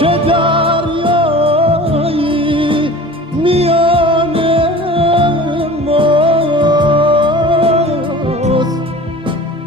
چه دریایی میان ماست،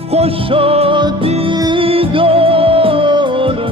خوشا دیدار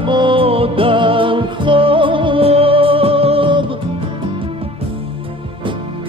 ما در خواب،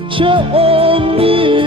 چه امیدی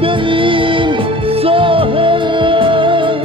به این ساحل،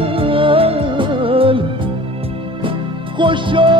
خوشا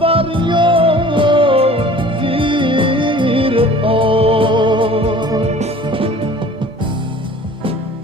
فریاد زیر آب،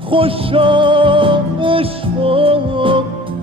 خوشا عشق و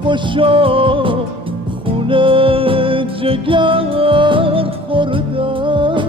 خوشا خونه جگر خوردن،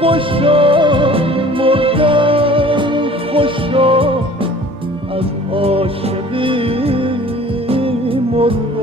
خوشا مردن، خوشا از عاشقی مردن.